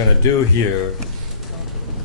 going to do here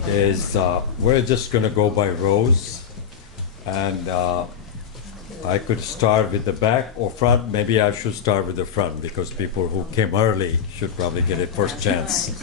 is we're just going to go by rows, and I could start with the back or front. Maybe I should start with the front because people who came early should probably get a first chance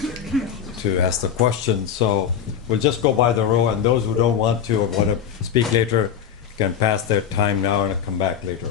to ask the question. So we'll just go by the row, and those who don't want to or want to speak later can pass their time now and come back later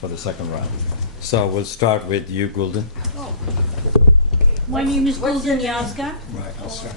for the second round. So we'll start with you, Gulden. Oh. My name is Gulden Yazgan. Right, I'll start.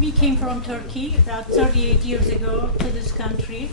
We came from Turkey about 38 years ago to this country.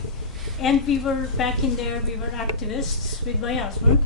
And we were back in there, we were activists with my husband.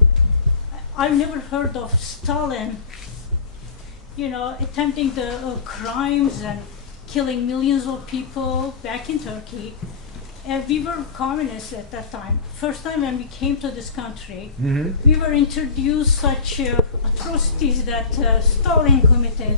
I've never heard of Stalin, you know, attempting the crimes and killing millions of people back in Turkey. And we were communists at that time. First time when we came to this country, we were introduced such atrocities that Stalin committed.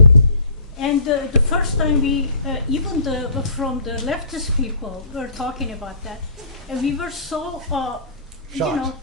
And the first time we, even from the leftist people were talking about that. And we were so,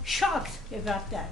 shocked about that.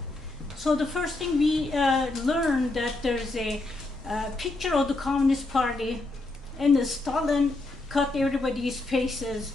So the first thing we learned that there's a picture of the Communist Party, and the Stalin cut everybody's faces.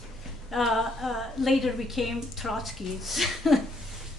Later became Trotsky's.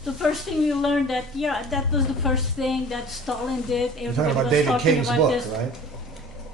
The first thing we learned that, yeah, that was the first thing that Stalin did. You're talking about David King's book, this. Right?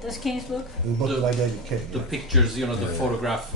This King's book? The book by David King. The pictures, you know, the photograph.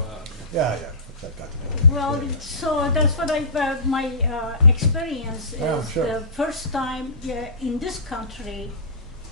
Yeah. That got to me. Well, so that's what my experience is. Sure. The first time in this country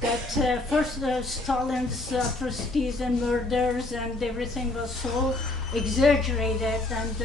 that first Stalin's atrocities and murders and everything was so exaggerated, and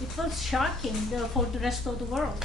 it was shocking for the rest of the world.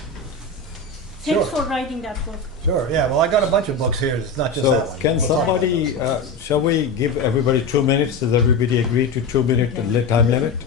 Thanks for writing that book. Sure, yeah. Well, I got a bunch of books here. It's not just that So one. can somebody, shall we give everybody 2 minutes? Does everybody agree to 2 minute time limit?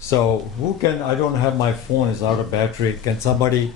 So who can, I don't have my phone, it's out of battery. Can somebody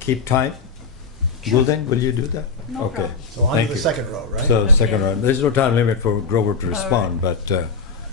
keep time? Gulden, will you do that? No Okay. problem. So on Thank to the you. second row, right? So second round. There's no time limit for Grover to respond, but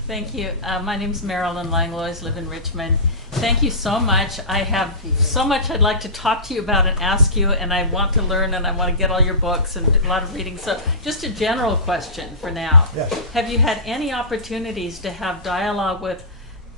Thank you. My name's Marilyn Langlois, live in Richmond. Thank you so much. I have so much I'd like to talk to you about and ask you, and I want to learn, and I want to get all your books and a lot of reading. So just a general question for now. Yes. Have you had any opportunities to have dialogue with,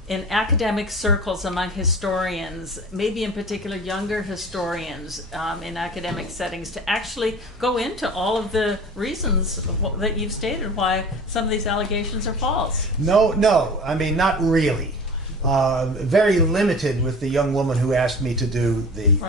in academic circles among historians, maybe in particular younger historians in academic settings, to actually go into all of the reasons that you've stated why some of these allegations are false? No. I mean, not really. Very limited with the young woman who asked me to do the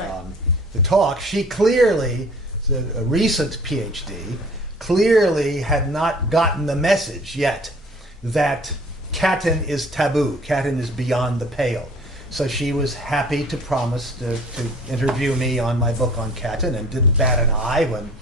talk. She clearly, a recent PhD, clearly had not gotten the message yet that Katyn is taboo. Katyn is beyond the pale. So she was happy to promise to interview me on my book on Katyn, and didn't bat an eye when,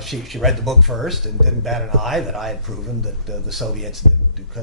she read the book first and didn't bat an eye that I had proven that the Soviets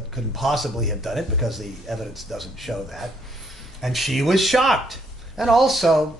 couldn't possibly have done it because the evidence doesn't show that. And she was shocked. And also,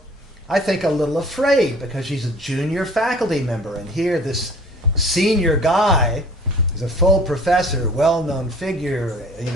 I think a little afraid because she's a junior faculty member, and here this senior guy is a full professor, well-known figure, in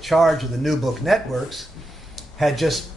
charge of the New Book Networks, had just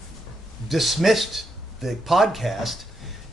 dismissed the podcast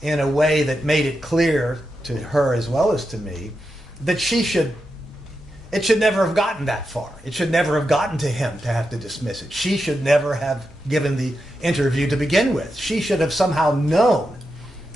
in a way that made it clear to her as well as to me that it should never have gotten that far. It should never have gotten to him to have to dismiss it. She should never have given the interview to begin with. She should have somehow known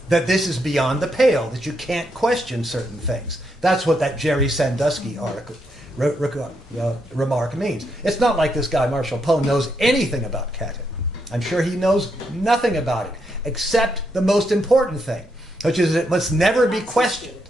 that this is beyond the pale, that you can't question certain things. That's what that Jerry Sandusky article remark means. It's not like this guy Marshall Poe knows anything about Katyn. I'm sure he knows nothing about it, except the most important thing, which is it must never be questioned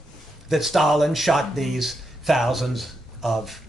that Stalin shot these thousands of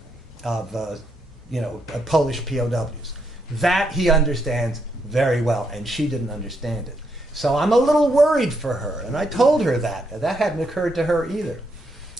Polish POWs. That he understands very well, and she didn't understand it. So I'm a little worried for her, and I told her that. That hadn't occurred to her either.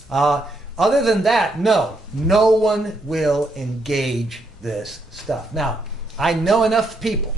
Other than that, no one will engage this stuff. Now, I know enough people,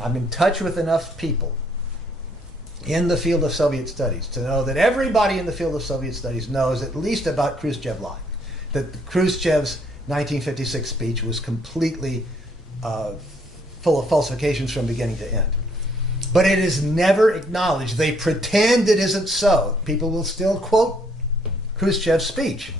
I'm in touch with enough people in the field of Soviet studies to know that everybody in the field of Soviet studies knows at least about Khrushchev lying. That Khrushchev's 1956 speech was completely full of falsifications from beginning to end. But it is never acknowledged. They pretend it isn't so. People will still quote Khrushchev's speech.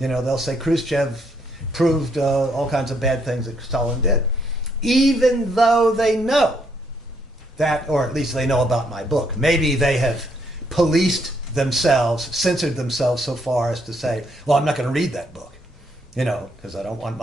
You know, they'll say Khrushchev proved all kinds of bad things that Stalin did. Even though they know that, or at least they know about my book. Maybe they have policed themselves, censored themselves so far as to say, well, I'm not going to read that book, you know, because I don't want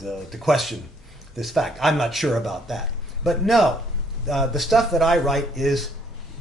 to question this fact. I'm not sure about that. But no, the stuff that I write is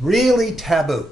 really taboo.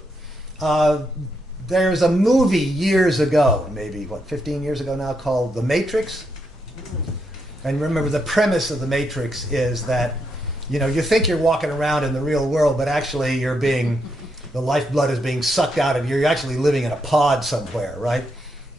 There's a movie years ago, maybe, 15 years ago now, called The Matrix. And remember, the premise of The Matrix is that, you know, you think you're walking around in the real world, but actually the lifeblood is being sucked out of you. You're actually living in a pod somewhere, right?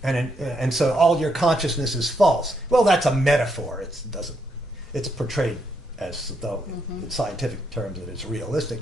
And so all your consciousness is false. Well, that's a metaphor. It's portrayed as though, in scientific terms, that it's realistic.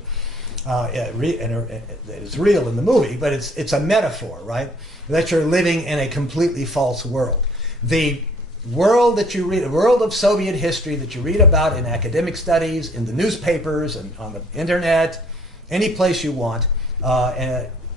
It's real in the movie, but it's a metaphor, right? That you're living in a completely false world. The world that you read, the world of Soviet history that you read about in academic studies, in the newspapers, and on the internet, any place you want,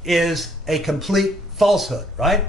is a complete falsehood, right?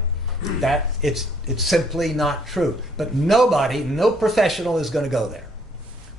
That it's simply not true. But no professional is going to go there.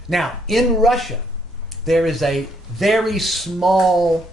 Now, in Russia, there is a very small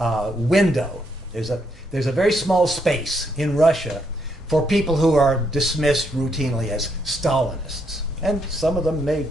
window. There's a very small space in Russia for people who are dismissed routinely as Stalinists, and some of them may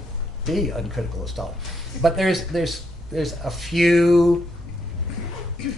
be uncritical of Stalin. But there's a few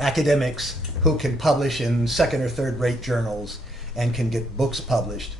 academics who can publish in second or third rate journals and can get books published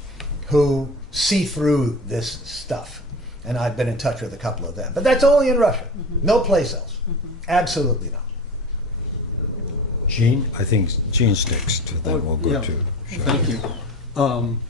who see through this stuff. And I've been in touch with a couple of them. But that's only in Russia. No place else. Absolutely not. Gene, I think Gene's next. Then we'll go to. Thank you.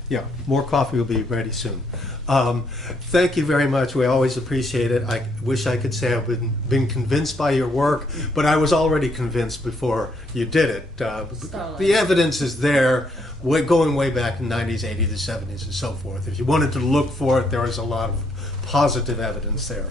Yeah, more coffee will be ready soon. Thank you very much. We always appreciate it. I wish I could say I've been convinced by your work, but I was already convinced before you did it. The evidence is there, going way back in the 90s, 80s, the 70s, and so forth. If you wanted to look for it, there was a lot of positive evidence there.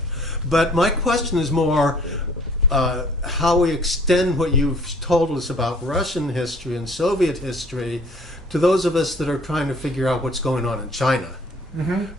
But my question is more how we extend what you've told us about Russian history and Soviet history to those of us that are trying to figure out what's going on in China.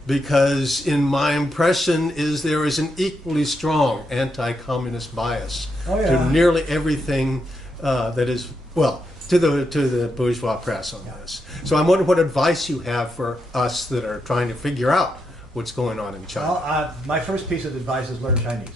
Because in my impression is there is an equally strong anti-communist bias to nearly everything that is, well, to the bourgeois press on this. So I'm wondering what advice you have for us that are trying to figure out what's going on in China. Well, my first piece of advice is learn Chinese.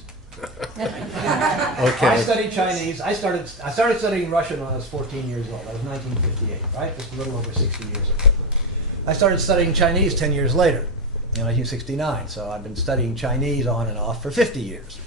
Okay. I studied Chinese. I started studying Russian when I was 14 years old. That was 1958, right? Just a little over 60 years ago. I started studying Chinese 10 years later, in 1969. So I've been studying Chinese on and off for 50 years.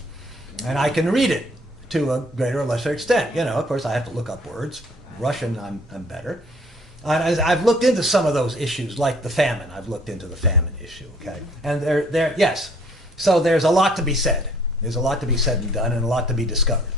And I can read it to a greater or lesser extent. You know, of course, I have to look up words. Russian, I'm better. And I've looked into some of those issues, like the famine. I've looked into the famine issue, okay? And yes. So there's a lot to be said. There's a lot to be said and done, and a lot to be discovered.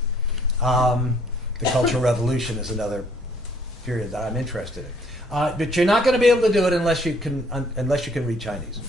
The Cultural Revolution is another period that I'm interested in. But you're not going to be able to do it unless you can read Chinese.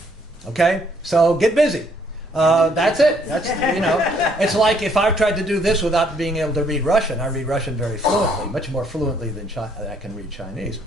Okay? So get busy. That's it. It's like if I tried to do this without being able to read Russian. I read Russian very fluently, much more fluently than I can read Chinese.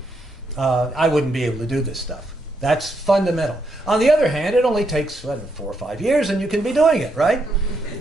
I wouldn't be able to do this stuff. That's fundamental. On the other hand, it only takes 4 or 5 years and you can be doing it, right?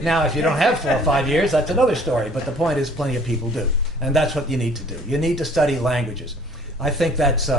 Now, if you don't have 4 or 5 years, that's another story. But the point is plenty of people do. And that's what you need to do. You need to study languages. I think that's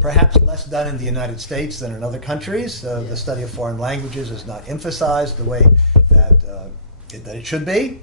perhaps less done in the United States than in other countries. The study of foreign languages is not emphasized the way that it should be.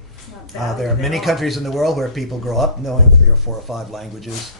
There are many countries in the world where people grow up knowing 3 or 4 or 5 languages.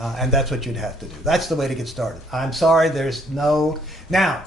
And that's what you'd have to do. That's the way to get started. I'm sorry, there's no... Now,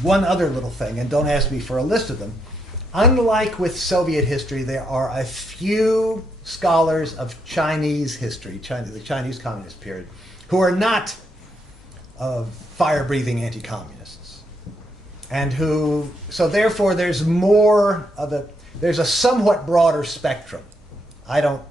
one other little thing, and don't ask me for a list of them. Unlike with Soviet history, there are a few scholars of Chinese history, the Chinese Communist period, who are not fire-breathing anti-communists. And who... So therefore, there's more of a... There's a somewhat broader spectrum. I don't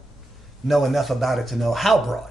know enough about it to know how broad.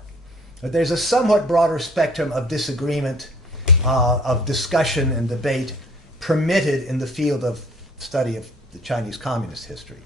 But there's a somewhat broader spectrum of disagreement, of discussion and debate permitted in the field of study of the Chinese Communist history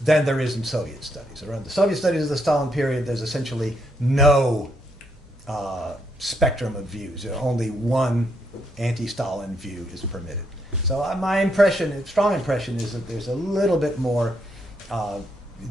than there is in Soviet studies. Around the Soviet studies of the Stalin period, there's essentially no spectrum of views. Only one anti-Stalin view is permitted. So my impression, strong impression, is that there's a little bit more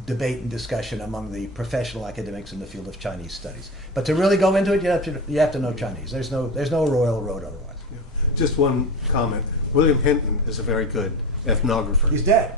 debate and discussion among the professional academics in the field of Chinese studies. But to really go into it, you have to know Chinese. There's no royal road otherwise. Yeah. Just one comment. William Hinton is a very good ethnographer. He's dead.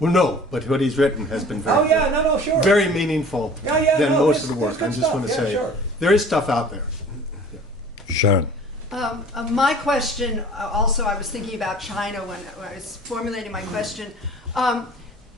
Well, no, but what he's written has been very Oh yeah, good. no, sure. Very meaningful than most of the work. I there's just good want to stuff. say Yeah, sure. there is stuff out there. Sharon. My question, also, I was thinking about China when I was formulating my question.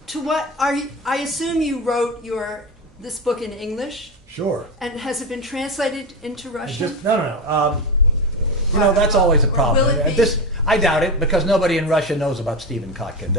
To what are you? I assume you wrote this book in English, Sure. and has it been translated into Russian? No. You know, that's always a problem. Will it be? I doubt it, because nobody in Russia knows about Steven Kotkin.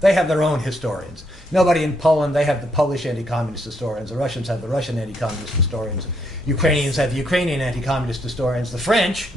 They have their own historians. Nobody in Poland, they have the Polish anti-communist historians. The Russians have the Russian anti-communist historians. Ukrainians have the Ukrainian anti-communist historians. The French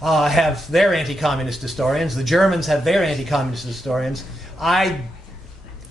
have their anti-communist historians. The Germans have their anti-communist historians.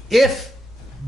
If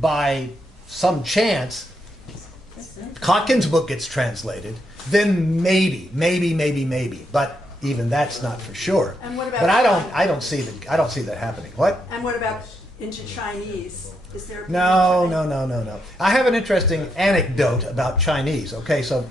by some chance Kotkin's book gets translated, then maybe. But even that's not for sure. And what about? But I don't see that happening. What? And what about into Chinese? Is there? No. I have an interesting anecdote about Chinese. Okay, so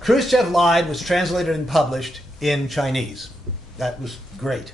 Khrushchev Lied was translated and published in Chinese. That was great.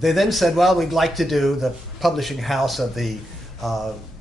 They then said, well, we'd like to do, the publishing house of the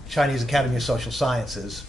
Chinese Academy of Social Sciences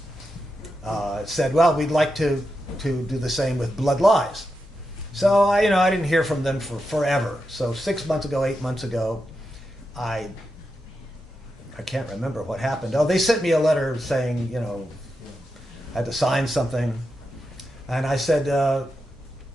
said, well, we'd like to do the same with Blood Lies. So I didn't hear from them for forever. So 6 months ago, 8 months ago, I can't remember what happened. Oh, they sent me a letter saying, I had to sign something. And I said,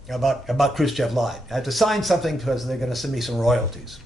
about Khrushchev Lied. I had to sign something because they're going to send me some royalties.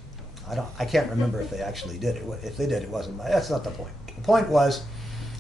I can't remember if they actually did it. If they did, it wasn't that's not the point. The point was,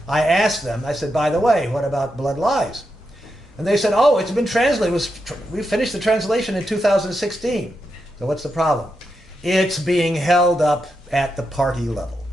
I asked them, I said, by the way, what about Blood Lies? And they said, oh, it's been translated. We finished the translation in 2016. So what's the problem? It's being held up at the party level.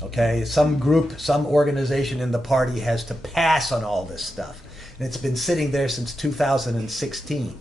Okay, some group, some organization in the party has to pass on all this stuff. And it's been sitting there since 2016.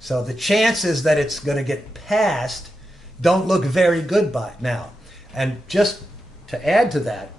So the chances that it's going to get passed don't look very good by now. And just to add to that,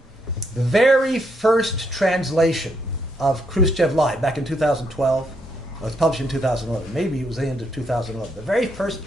the very first translation of Khrushchev Lied back in 2012, it was published in 2011, maybe it was the end of 2011. The very first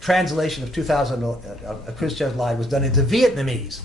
translation of Khrushchev Lied was done into Vietnamese.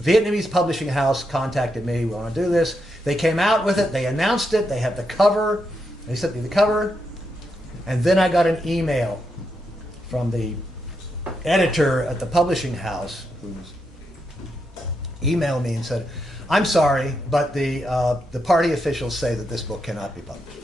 A Vietnamese publishing house contacted me, we want to do this. They came out with it, they announced it, they had the cover, they sent me the cover, and then I got an email from the editor at the publishing house who emailed me and said, I'm sorry, but the party officials say that this book cannot be published.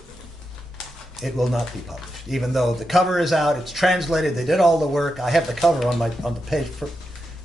It will not be published, even though the cover is out, it's translated, they did all the work. I have the cover on the page,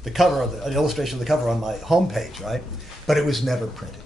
the cover of an illustration of the cover on my homepage, right? But it was never printed,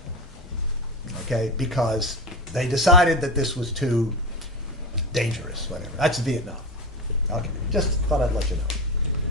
okay? Because they decided that this was too dangerous, whatever. That's Vietnam. Okay, just thought I'd let you know.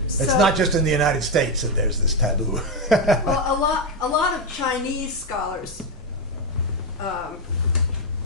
It's not just in the United States that there's this taboo. Well, a lot of Chinese scholars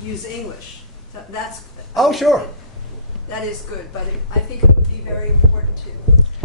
use English. That's Oh, sure. That is good, but I think it would be very important to.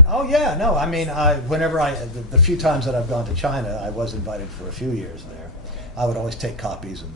Oh yeah, no. I mean, the few times that I've gone to China, I was invited for a few years there. I would always take copies and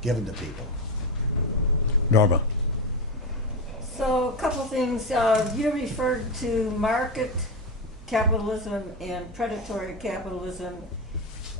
give them to people. Norma. So a couple things. You referred to market capitalism and predatory capitalism,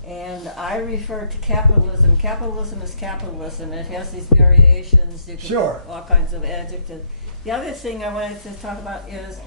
and I refer to capitalism. Capitalism is capitalism. It has these variations. You can Sure. put all kinds of adjectives. The other thing I wanted to talk about is,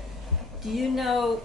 do you know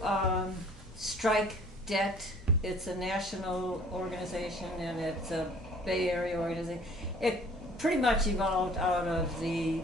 Strike Debt? It's a national organization and it's a Bay Area organization. It pretty much evolved out of the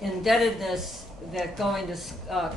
indebtedness that going to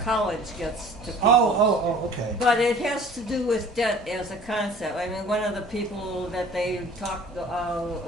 college gets to people. Oh, okay. But it has to do with debt as a concept. I mean, one of the people that they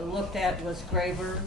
looked at was Grover.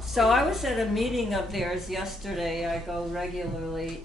So I was at a meeting of theirs yesterday. I go regularly.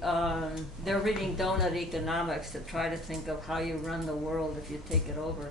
They're reading Donut Economics to try to think of how you run the world if you take it over.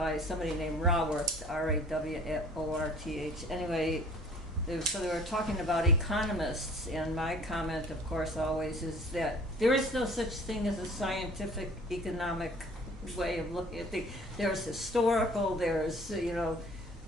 by somebody named Raworth, Raworth. Anyway, so they were talking about economists, and my comment, of course, always is that there is no such thing as a scientific economic way of looking at things. There's historical, there's,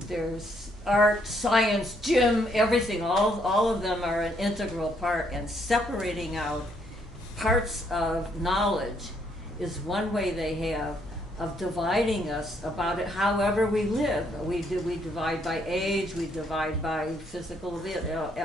there's art, science, gym, everything. All of them are an integral part, and separating out parts of knowledge is one way they have of dividing us about it however we live. We divide by age, we divide by physical,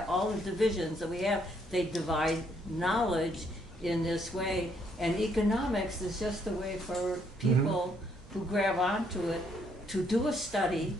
all the divisions that we have, they divide knowledge in this way. And economics is just a way for people who grab onto it to do a study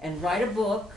and write a book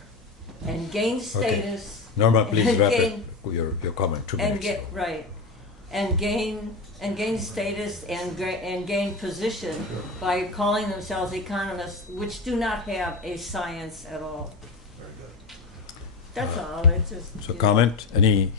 and gain status. Okay. Norma, please wrap your comment. 2 minutes. And gain status and gain position by calling themselves economists, which do not have a science at all. Very good. That's all. It's just. So comment? Any?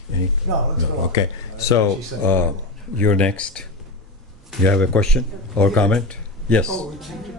No, let's go on. Okay. So you're next. You have a question or comment? Yes.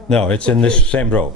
No, it's in this same row.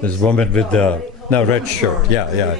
This woman with the red shirt. Yeah.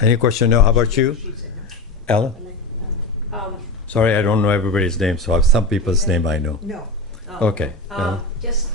Any question? No. How about you, Ellen? Sorry, I don't know everybody's name, so some people's name I know. No. Okay. Just,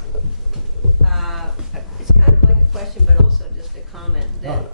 it's kind of like a question, but also just a comment. That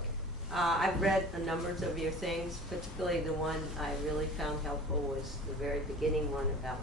I've read a number of your things, particularly the one I really found helpful was the very beginning one about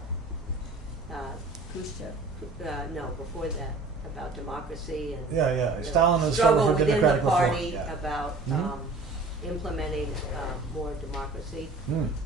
Khrushchev. No, before that, about democracy and Yeah. the Stalin was struggle for within democratic the party reform. Yeah. about implementing more democracy.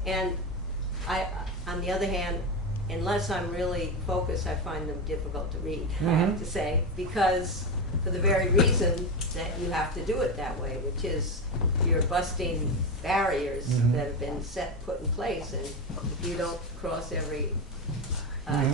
And on the other hand, unless I'm really focused, I find them difficult to read, I have to say, because for the very reason that you have to do it that way, which is you're busting barriers that have been put in place, and if you don't cross every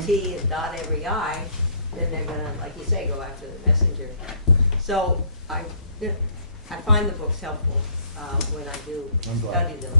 T and dot every I, then they're gonna, like you say, go after the messenger. So I find the books helpful when I do study them.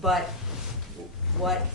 But what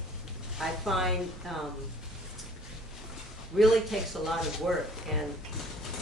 I find really takes a lot of work, and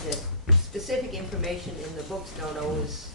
the specific information in the books don't always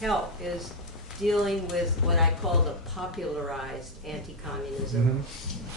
help, is dealing with what I call the popularized anti-communism,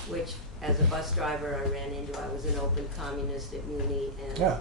which as a bus driver I ran into. I was an open communist at Muni, and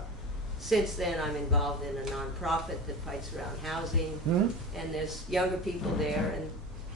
since then I'm involved in a nonprofit that fights around housing, and there's younger people there,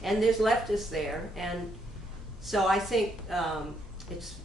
and there's leftists there, and so I think it's,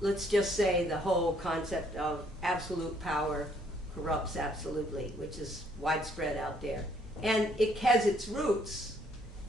let's just say, the whole concept of absolute power corrupts absolutely, which is widespread out there. And it has its roots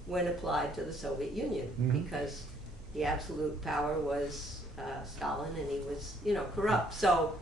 when applied to the Soviet Union, because the absolute power was Stalin, and he was, corrupt. So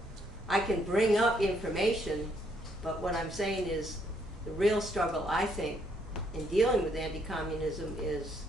I can bring up information, but what I'm saying is the real struggle, I think, in dealing with anti-communism is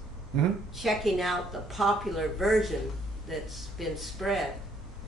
checking out the popular version that's been spread.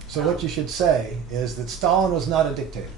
So what you should say is that Stalin was not a dictator.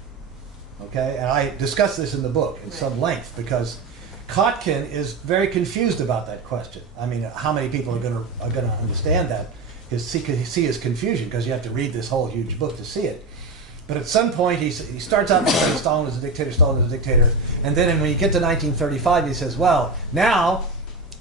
Okay, and I discuss this in the book in some length, because Kotkin is very confused about that question. I mean, how many people are going to understand that? See his confusion, because you have to read this whole huge book to see it. But at some point, he starts out saying Stalin was a dictator, Stalin was a dictator, and then when you get to 1935, he says, well, now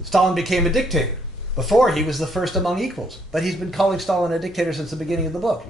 Stalin became a dictator. Before, he was the first among equals, but he's been calling Stalin a dictator since the beginning of the book.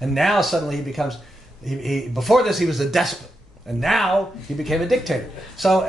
And now suddenly he becomes, before this he was a despot, and now he became a dictator. So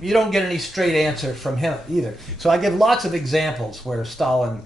you don't get any straight answer from him either. So I give lots of examples where Stalin,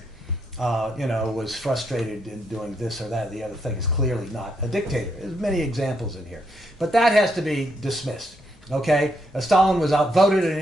was frustrated in doing this or that or the other thing. Is clearly not a dictator. There's many examples in here, but that has to be dismissed. Okay, Stalin was outvoted in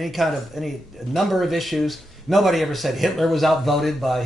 any number of issues. Nobody ever said Hitler was outvoted by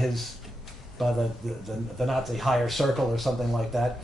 the Nazi higher circle or something like that.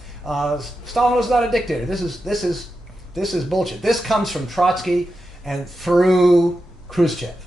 Stalin was not a dictator. This is bullshit. This comes from Trotsky and through Khrushchev,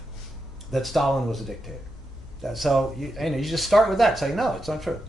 that Stalin was a dictator. So you just start with that. Say no, it's not true.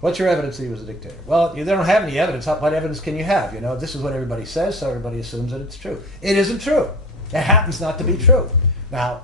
What's your evidence that he was a dictator? Well, they don't have any evidence. What evidence can you have? This is what everybody says, so everybody assumes that it's true. It isn't true. It happens not to be true. Now,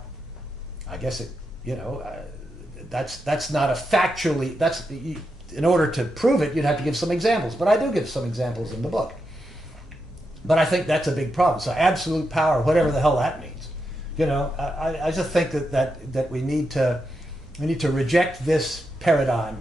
I guess it. That's not a factually. in order to prove it, you'd have to give some examples. But I do give some examples in the book. But I think that's a big problem. So absolute power, whatever the hell that means, you know, I just think that we need to reject this paradigm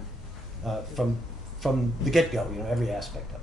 from the get-go. You know, every aspect of it.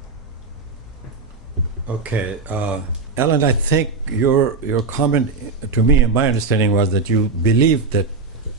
Okay, Alan, I think your comment to me, my understanding was that you believed that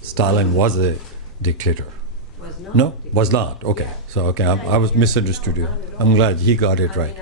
Stalin was a dictator. Was not. No, was not. Okay, so okay, I was misunderstood you. I'm glad he got it right.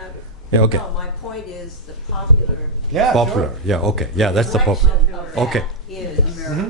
Yeah, okay. No, my point is the popular. Yeah, Popular. sure. Yeah, okay. Yeah, that's the popular. direction of that Okay. Is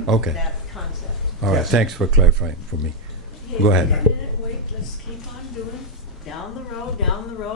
Okay. that concept. All right. Yes. Thanks for clarifying for me. Go ahead. Wait, let's keep on doing. Down the row,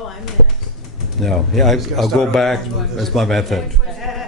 I'm next. No, yeah, I'll go back. That's my method.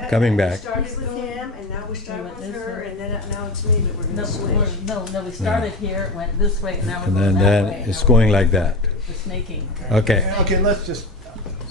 Coming back. Started with him, and now we start with her, and then now it's me, but we're No, gonna switch. no, we started here, it went this way, and now we're And going then that way. it's going like that. The snaking. Okay. Okay, let's just.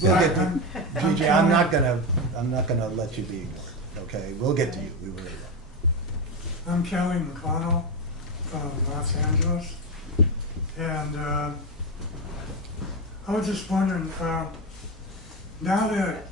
We'll get to, Gigi, I'm not gonna let you be ignored. Okay, we'll get to you. We really will. I'm Kelly McConnell from Los Angeles, and I was just wondering, now that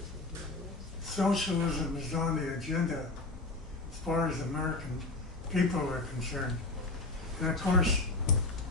socialism is on the agenda as far as American people are concerned, and of course,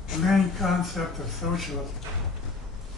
the main concept of socialism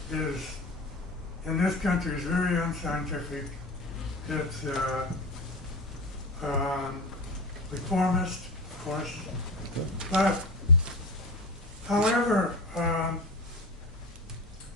is, in this country, is very unscientific. It's reformist, of course, but however,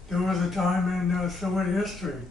there was a time in Soviet history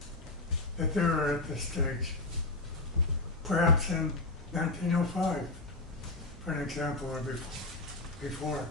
that they were at this stage, perhaps in 1905, for an example, or before.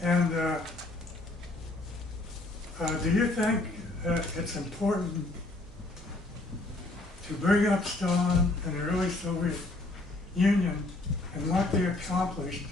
And do you think it's important to bring up Stalin and the early Soviet Union and what they accomplished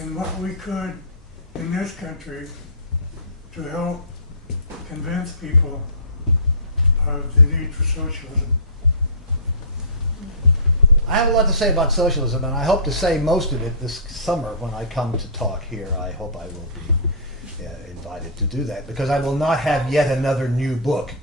and what we could in this country to help convince people of the need for socialism? I have a lot to say about socialism, and I hope to say most of it this summer when I come to talk here. I hope I will be invited to do that, because I will not have yet another new book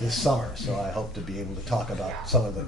this summer. So I hope to be able to talk about some of the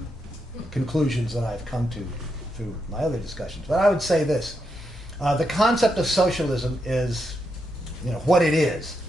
conclusions that I've come to through my other discussions. But I would say this. The concept of socialism is, you know, what it is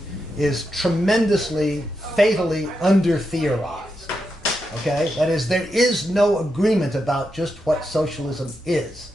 tremendously, fatally under-theorized. Okay? That is, there is no agreement about just what socialism is.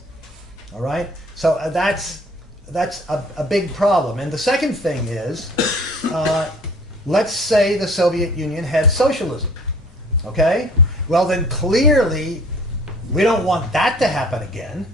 All right? So that's a big problem. And the second thing is, let's say the Soviet Union had socialism. Okay? Well, then clearly we don't want that to happen again.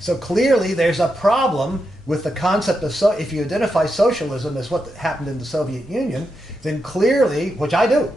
So clearly there's a problem with the concept of, if you identify socialism as what happened in the Soviet Union, then clearly, which I do,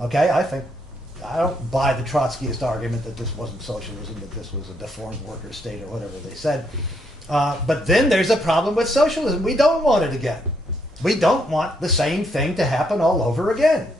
okay, I don't buy the Trotskyist argument that this wasn't socialism, that this was a deformed worker state or whatever they said. But then there's a problem with socialism. We don't want it again. We don't want the same thing to happen all over again.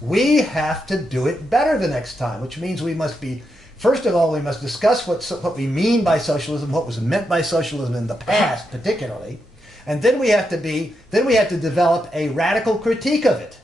We have to do it better the next time, which means we must be, first of all, we must discuss what we mean by socialism, what was meant by socialism in the past, particularly, and then we have to develop a radical critique of it,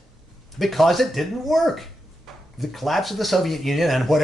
because it didn't work. The collapse of the Soviet Union and what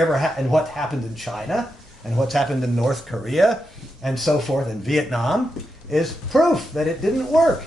happened in China and what's happened in North Korea and so forth in Vietnam is proof that it didn't work.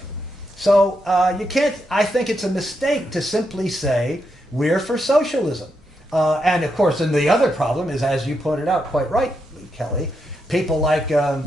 So you can't. I think it's a mistake to simply say we're for socialism. And of course, and the other problem is, as you pointed out quite rightly, Kelly, people like, what's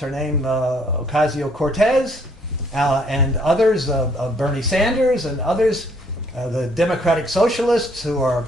her name, Ocasio-Cortez, and others, Bernie Sanders and others, the Democratic Socialists who are,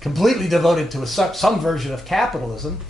completely devoted to some version of capitalism.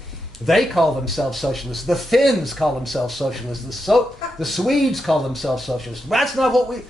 They call themselves socialists. The Finns call themselves socialists. The Swedes call themselves socialists. That's not what we...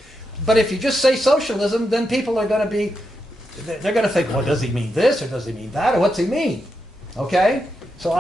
But if you just say socialism, then people are going to be... They're going to think, well, does he mean this or does he mean that or what's he mean? Okay? So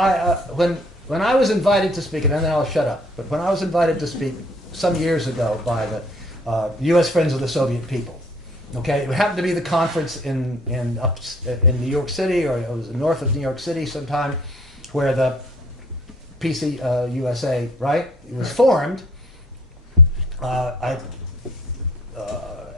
when I was invited to speak, and then I'll shut up, but when I was invited to speak some years ago by the U.S. Friends of the Soviet People, okay, it happened to be the conference in New York City, or it was north of New York City sometime, where the USA, right? It was formed.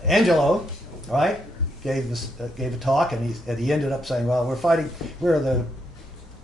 Angelo, right, gave a talk, and he ended up saying, "Well, we're the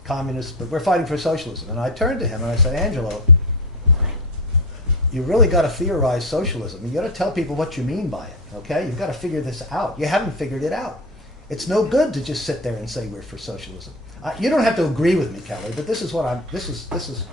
communists, but we're fighting for socialism." And I turned to him and I said, "Angelo, you really got to theorize socialism. You got to tell people what you mean by it. Okay, you've got to figure this out. You haven't figured it out. It's no good to just sit there and say we're for socialism." You don't have to agree with me, Kelly, but this is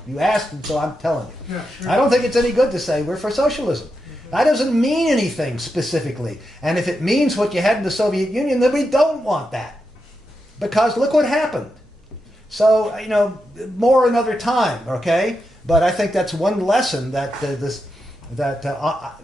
you asked, and so I'm telling you. Yeah, sure. I don't think it's any good to say we're for socialism. That doesn't mean anything specifically. And if it means what you had in the Soviet Union, then we don't want that. Because look what happened. So, more another time, okay? But I think that's one lesson that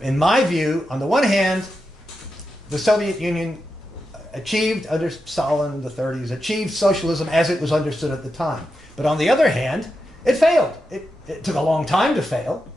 in my view, on the one hand, the Soviet Union achieved under Stalin in the 30s, achieved socialism as it was understood at the time. But on the other hand, it failed. It took a long time to fail,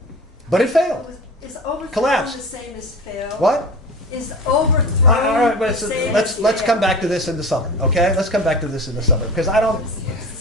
but it failed. Is overthrown Collapsed. the same as fail? What? Is overthrown All right, the same as let's fail? come back to this in the summer, okay? Let's come back to this in the summer, because I don't...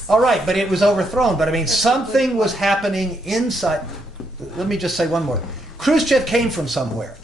All right, but it was overthrown. But I mean, something was happening inside. Let me just say one more. Khrushchev came from somewhere.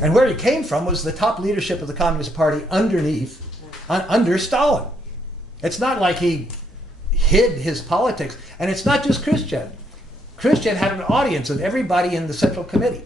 And where he came from was the top leadership of the Communist Party under Stalin. It's not like he hid his politics. And it's not just Khrushchev. Khrushchev had an audience of everybody in the Central Committee.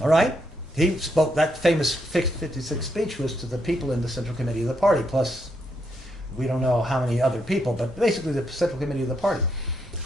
All right? He spoke, that famous 56 speech was to the people in the Central Committee of the party, plus we don't know how many other people, but basically the Central Committee of the party.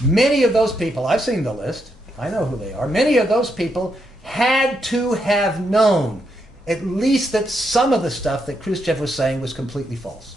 Many of those people, I've seen the list, I know who they are, many of those people had to have known at least that some of the stuff that Khrushchev was saying was completely false.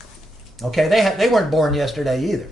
Okay, they weren't born yesterday either.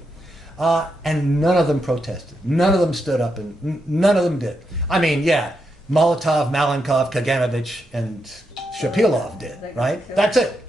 And none of them protested. None of them stood up, and none of them did. I mean, yeah, Molotov, Malenkov, Kaganovich, and Shapilov did, right? That's it.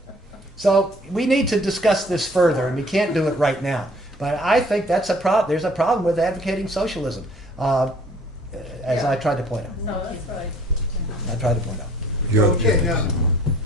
So we need to discuss this further, and we can't do it right now. But I think that's a problem. There's a problem with advocating socialism, as I tried to point out. No, that's right. I tried to point out. Okay, now,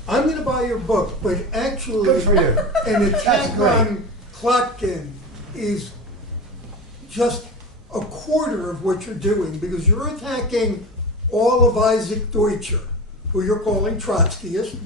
I'm going to buy your book, but actually, Good for you. an attack That's great. on Kotkin is just a quarter of what you're doing, because you're attacking all of Isaac Deutscher, who you're calling Trotskyist.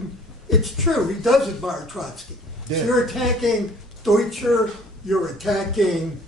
It's true, he does admire Trotsky. Yeah. So you're attacking Deutscher, you're attacking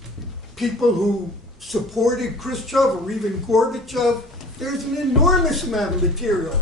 people who supported Khrushchev or even Gorbachev. There's an enormous amount of material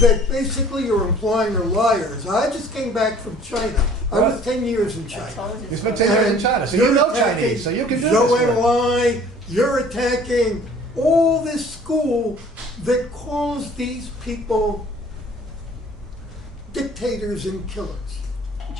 that basically you're implying are liars. I just came back from China. I was 10 years in China. You spent 10 years in China, so you know Chinese, so you can do Zhou this work. Enlai, you're attacking all this school that calls these people dictators and killers.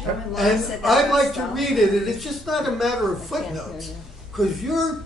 German law And said that I'd about like to Stalin. read it, and it's just not a matter of I can't hear footnotes, you. because you're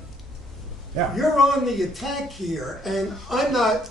Yeah. on the attack here, and I'm not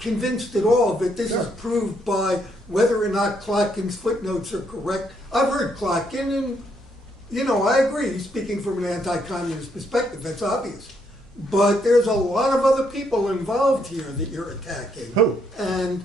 convinced at all that this is proved by whether or not Kotkin's footnotes are correct. I've heard Kotkin, and I agree. He's speaking from an anti-communist perspective. That's obvious. But there's a lot of other people involved here that you're attacking. Who? And,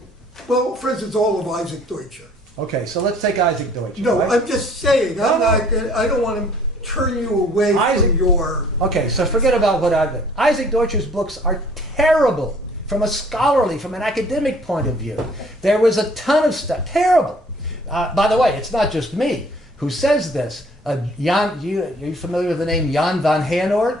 well, for instance, all of Isaac Deutscher. Okay, so let's take Isaac Deutscher. No, right? I'm just saying. I don't want to turn you away Isaac- from your. Okay, so forget about what I've done. Isaac Deutscher's books are terrible from an academic point of view. There was a ton of stuff, terrible. By the way, it's not just me who says this. Are you familiar with the name Jan van Heijenoort?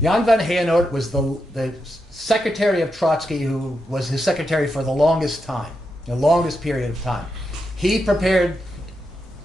Jan van Heijenoort was the secretary of Trotsky, who was his secretary for the longest time, the longest period of time. He prepared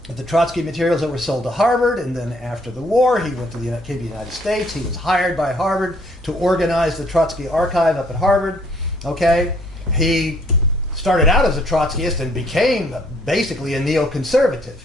the Trotsky materials that were sold to Harvard, and then after the war, he went to the United States. He was hired by Harvard to organize the Trotsky archive up at Harvard. Okay, he started out as a Trotskyist and became basically a neoconservative,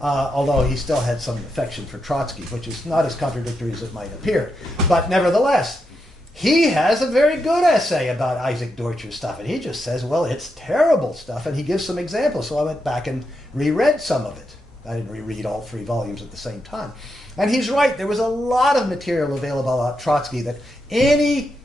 although he still had some affection for Trotsky, which is not as contradictory as it might appear. But nevertheless, he has a very good essay about Isaac Deutscher's stuff, and he just says, well, it's terrible stuff, and he gives some examples. So I went back and reread some of it. I didn't reread all 3 volumes at the same time. And he's right, there was a lot of material available about Trotsky that any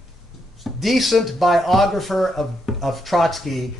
decent biographer of Trotsky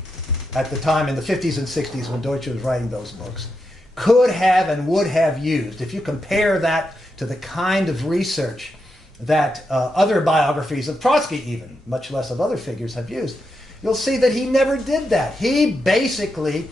at the time in the 50s and 60s when Deutscher was writing those books could have and would have used. If you compare that to the kind of research that other biographies of Trotsky even, much less of other figures, have used, you'll see that he never did that. He basically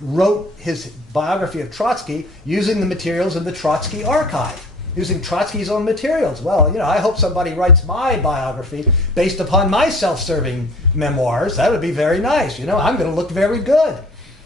wrote his biography of Trotsky using the materials in the Trotsky archive, using Trotsky's own materials. Well, I hope somebody writes my biography based upon my self-serving memoirs. That would be very nice. I'm going to look very good.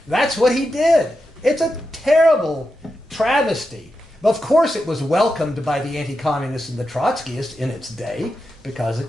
That's what he did. It's a terrible travesty. Of course, it was welcomed by the anti-communists and the Trotskyists in its day, because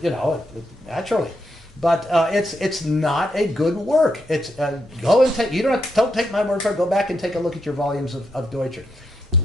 naturally. But it's not a good work. It's go and take. Don't take my word for it. Go back and take a look at your volumes of Deutscher.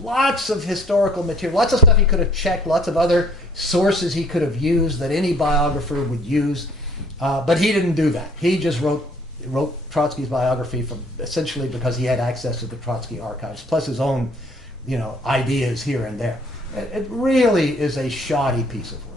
Lots of historical material, lots of stuff he could have checked, lots of other sources he could have used that any biographer would use, but he didn't do that. He just wrote Trotsky's biography essentially because he had access to the Trotsky archives, plus his own, ideas here and there. It really is a shoddy piece of work.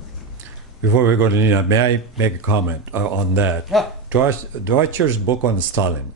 Before we go to Nina, may I make a comment on that? Yeah. Deutscher's book on Stalin.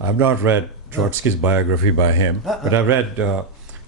I've not read Trotsky's biography by him, but I've read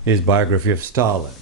his biography of Stalin.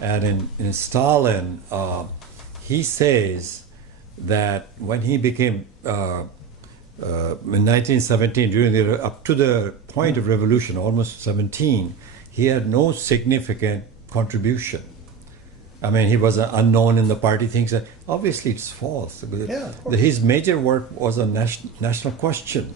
And in Stalin, he says that when he became, in 1917, up to the point of revolution, almost 17, he had no significant contribution. I mean, he was unknown in the party. Things that obviously it's false. Yeah, of course. His major work was a national question,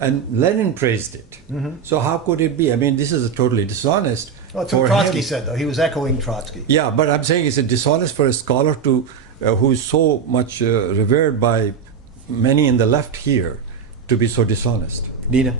and Lenin praised it. Mm-hmm. So how could it be? I mean, this is totally dishonest. Well, that's for what Trotsky him. said, though. He was echoing Trotsky. Yeah, but I'm saying it's dishonest for a scholar to, who is so much revered by many in the left here, to be so dishonest. Nina?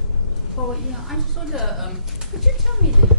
Well, I just want to, could you tell me I'm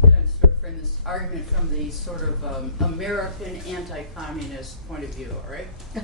going to sort of frame this argument from the sort of American anti-communist point of view, all right? We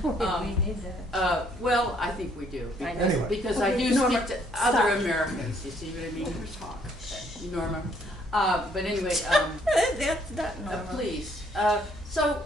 need that. Well, I think we do. Anyway. Because I do speak to other Americans, you see what I mean? Okay. Norma. But anyway, That's not normal. please. So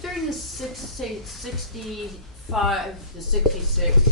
during the 65 to 66,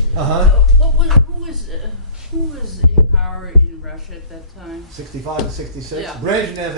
who was in power in Russia at that time? 65 to 66. Yeah. Brezhnev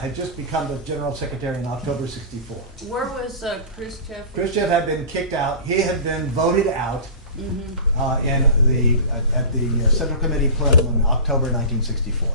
had just become the general secretary in October 64. Where was Khrushchev? Khrushchev had been kicked out. He had been voted out at the Central Committee plenum in October 1964.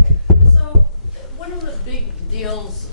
Okay, so one of the big deals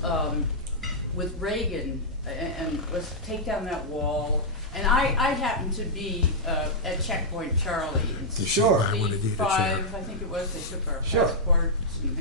with Reagan and was take down that wall. And I happened to be at Checkpoint Charlie in Sure. 65, I think it was. They took our Sure. passports and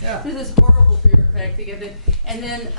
Yeah. to this horrible bureaucratic thing. And then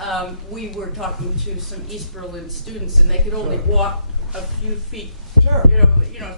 we were talking to some East Berlin students, and they could only walk a few feet. Sure.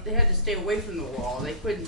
They had to stay away from the wall. They couldn't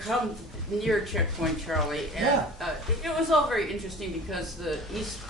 come near Checkpoint Charlie. And it was all very interesting because the East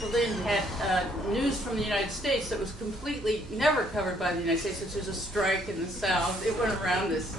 Berlin had news from the United States that was completely never covered by the United States. Which was a strike in the South. It went around this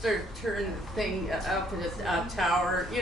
sort of turn thing up in a tower. I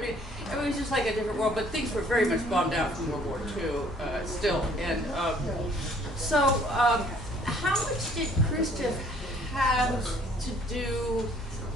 mean, it was just like a different world. But things were very much bombed out from World War II still. And how much did Khrushchev have to do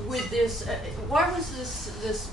with this? Why was this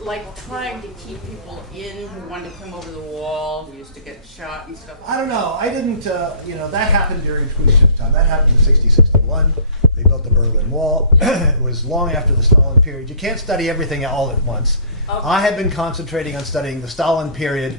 like trying to keep people in who wanted to come over the wall, who used to get shot and stuff? I don't know. I didn't, that happened during Khrushchev's time. That happened in 60-61. They built the Berlin Wall. It was long after the Stalin period. You can't study everything all at once. Okay. I have been concentrating on studying the Stalin period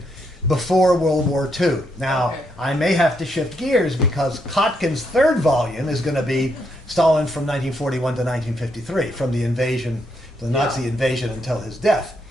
before World War II. Now, I may have to shift gears because Kotkin's third volume is going to be Stalin from 1941 to 1953, from the invasion, the Nazi invasion until his death.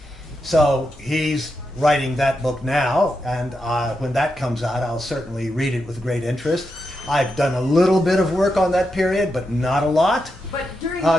So he's writing that book now, and when that comes out, I'll certainly read it with great interest. I've done a little bit of work on that period, but not a lot. But during I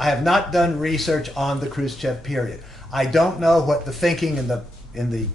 have not done research on the Khrushchev period. I don't know what the thinking in the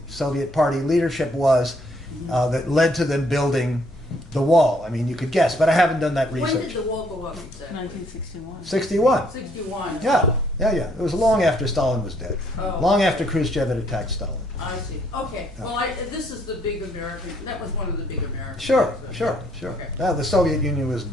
Soviet Party leadership was that led to them building the wall. I mean, you could guess, but I haven't done that research. when did the wall go up exactly? 1961. 61. 61. Yeah. It was long after Stalin was dead. Oh. Long after Khrushchev had attacked Stalin. I see. Okay. Well, this is the big American. That was one of the big American. Sure. Okay. The Soviet Union was,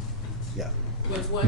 Was what?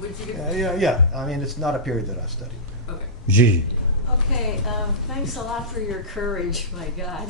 Would you get? yeah. I mean, it's not a period that I studied. Okay. Gee. Okay, thanks a lot for your courage, my God.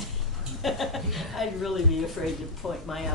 I'd really be afraid to point me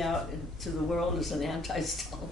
out to the world as an anti-Stalin.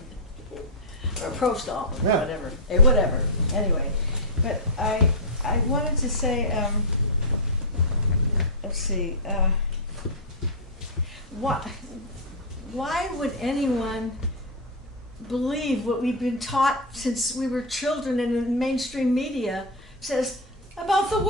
Or pro-Stalin, Yeah. whatever. Whatever, anyway. But I wanted to say, let's see, why would anyone believe what we've been taught since we were children and in the mainstream media says about the world?